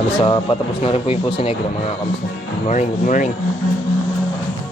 Halos patapos na rin po yung Puso Negro mga kamsa. Good morning, good morning.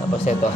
Tapos ito,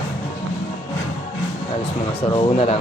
halos mga saraw na lang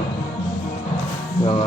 yung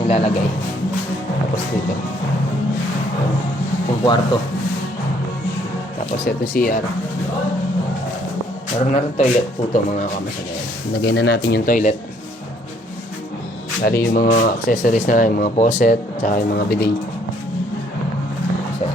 nilalagay. Tapos dito yung kwarto. Tapos ito CR. Meron na rin toilet po ito mga kamsa ngayon. Lagay na natin yung toilet. Bali yung mga accessories na yung mga faucet tsaka yung mga bidet. So,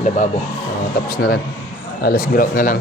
lababo. Tapos na rin. Halos grout na lang.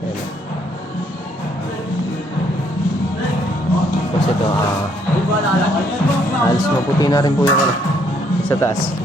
Ayan. Tapos ito, halos maputi na rin po yung sa taas.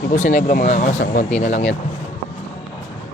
Yung Puso Negro mga kamas, konti na lang yan.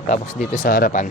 Tapos dito sa harapan.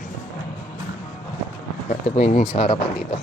Ito po yung sa harapan dito.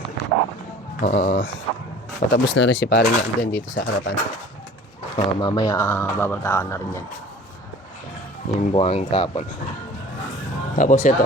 Patapos na rin si paring Agdan dito sa harapan. Mamaya babatakan na rin yan. Yung buhangin tapon. Tapos ito,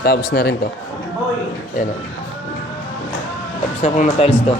tapos na rin to. Ayan o. Tapos na pong na-tiles to.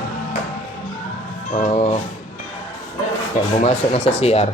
Yan, bumasok na sa CR.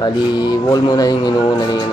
Bali, wall muna yung inuuna niya.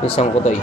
Yung sangkutoy.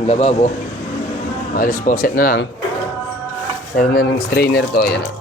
Yung lababo. Alas faucet na lang. Meron na ng strainer to. Ayan o.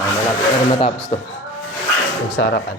Malapit na rin matapos to. Yung sa harapan.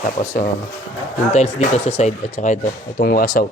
Tapos yung tiles dito sa side at saka ito. Itong wasaw.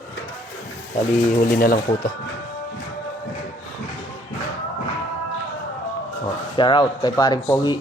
Bali huli na lang po to. Shout out kay paring Pogi.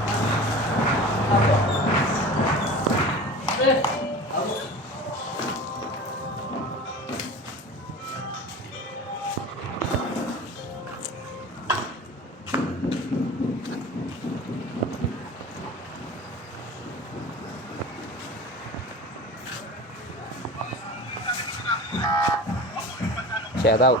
Shout out.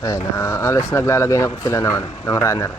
Ayan, alas naglalagay na po sila ng runner.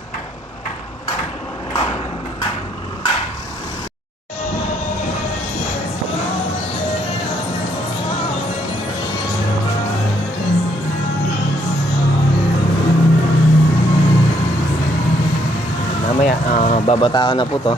Mamaya, babatakan na po to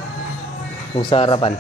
yung sa harapan.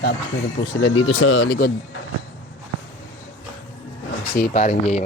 Tapos meron po sila dito sa likod. Si paring Jay,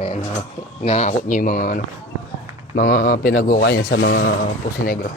nakakot niya yung mga pinag-ukay niya sa mga Puso Negro.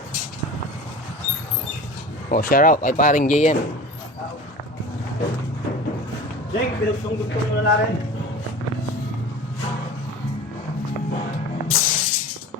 Shout out kay paring Jay yan. Jay, pinagsunggod ko muna na rin.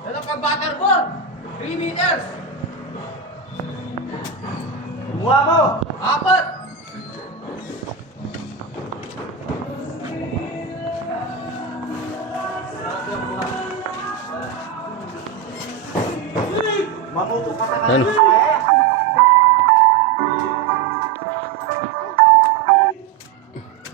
Ito pag-butterboard, 3 meters. Kumuha mo. 4. Mamuto ka na. Ano?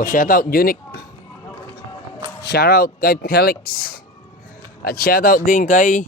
Shout out Unique. Shout out kay Felix. At shout out din kay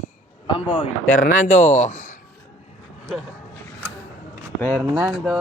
Pamboy. Fernando. Fernando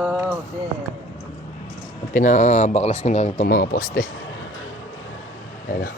Jose. Pinabaklas ko na lang itong mga poste. Ayan.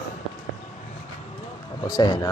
Tapos ayan.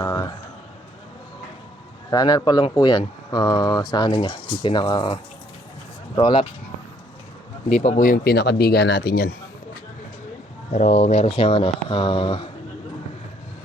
Runner pa lang po yan. Sa ano niya. Yung pinaka roll up. Hindi pa po yung pinakabiga natin yan. Pero meron siyang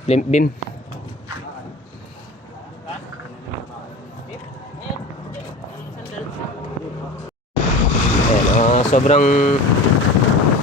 limp beam. Ayan, sobrang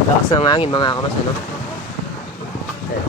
lakas ng hangin mga kamas, ano? Ayan.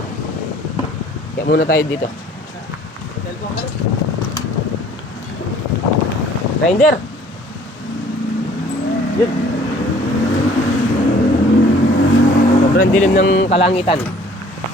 Kaya muna tayo dito. Grinder! Yun. Sobrang dilim ng kalangitan.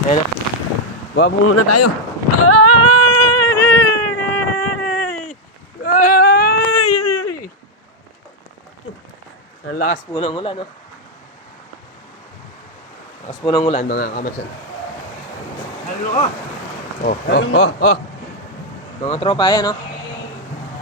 Ayan o. Gawa po muna tayo. Ang lakas po ng ulan, no? Lakas po ng ulan mga kamatsan. Hello ka. Oh. Mga tropa yan, oh.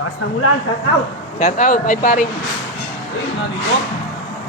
Lakas ng ulan, shout out. Shout out, ay paring.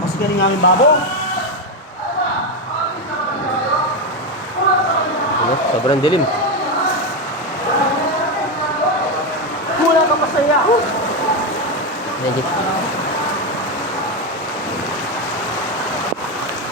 Mas galing ang aming babong. Ano, sobrang dilim. Kulang ka masaya. Medyo.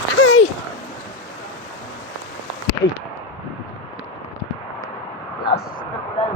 Ay! Ay! Lakas ng ulan.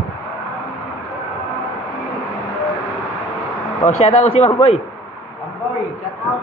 Oh, shout out si Mamboy. Bamboy, shout out.